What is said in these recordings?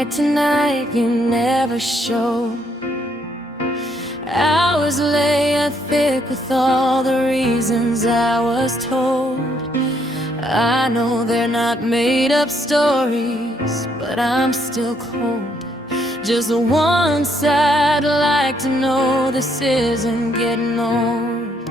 night to night you never show. Hours lay thick with all the reasons I was told. I know they're not made up stories, but I'm still cold. Just once I'd like to know this isn't getting old.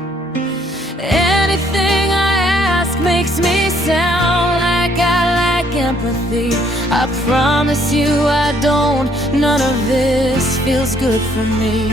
Anything I ask makes me sound like I lack empathy. I promise you I don't. None of this feels good for me.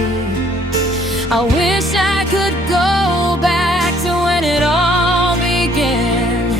I wish I could go back to when it all began.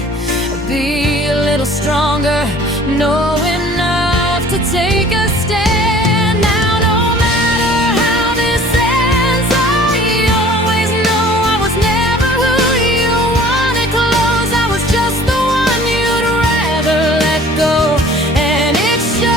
Be a little stronger, know enough to take a stand. Now no matter how this ends, I always know I was never who you wanted close. I was just the one you'd rather let go. And it shows.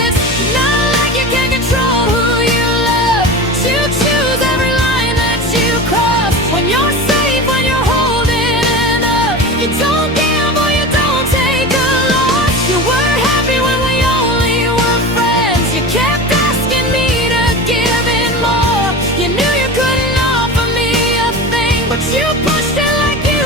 It's not like you can control who you love. You choose every line that you cross. When you're safe, when you're holding up, you don't gamble, you don't take a loss. You were happy when we only were friends. You kept asking me to give in more. You knew you couldn't offer me a thing, but you pushed it like you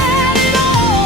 had it all.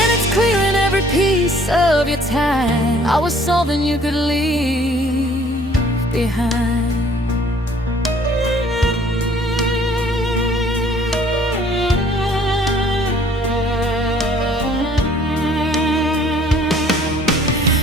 And it's clear in every piece of your time I was something you could leave behind.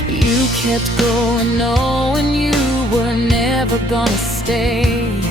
You kept going, knowing you were never gonna stay.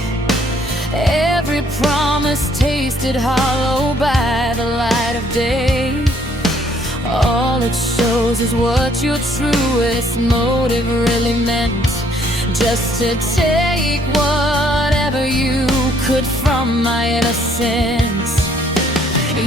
Every promise tasted hollow by the light of day. All it shows is what your truest motive really meant. Just to take whatever you could from my innocence.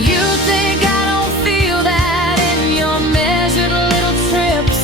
You think I don't feel that in your measured little trips.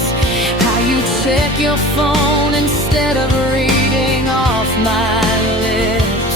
You check your phone instead of reading off my lips.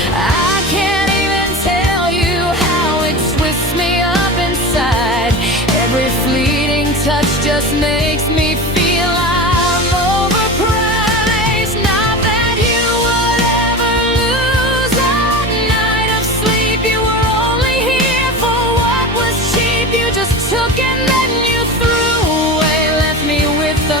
I can't even tell you how it twists me up inside. Every fleeting touch just makes me feel I'm overpriced. Not that you would ever lose a night of sleep. You were only here for what was cheap. You just took and then you threw away, left me with the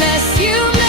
mess you made.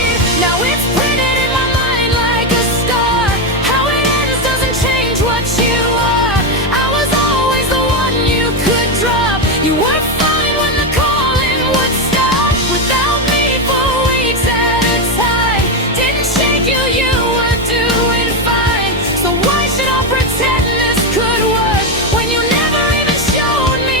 Now it's printed in my mind like a star. How it ends doesn't change what you are. I was always the one you could drop. You were fine when the calling would stop. Without me for weeks at a time. Didn't shake you, you were doing fine. So why should I pretend this could work when you never even showed me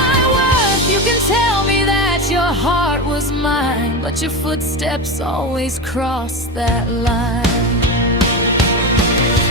my worth? You can tell me that your heart was mine, but your footsteps always cross that line.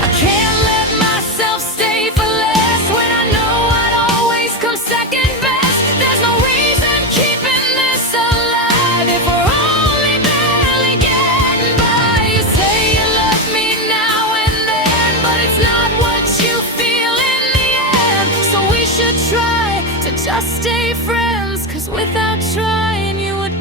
I can't let myself stay for less when I know I'd always come second best. There's no reason keeping this alive if we're only barely getting by. You say you love me now and then, but it's not what you feel in the end. So we should try to just stay friends, 'cause without trying you would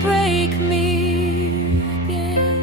break me again.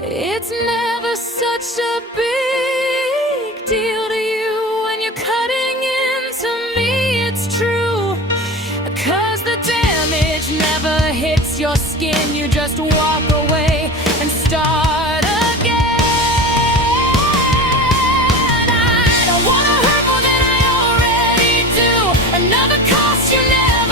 It's never such a big deal to you when you're cutting into me, it's true. 'Cause the damage never hits your skin. You just walk away and start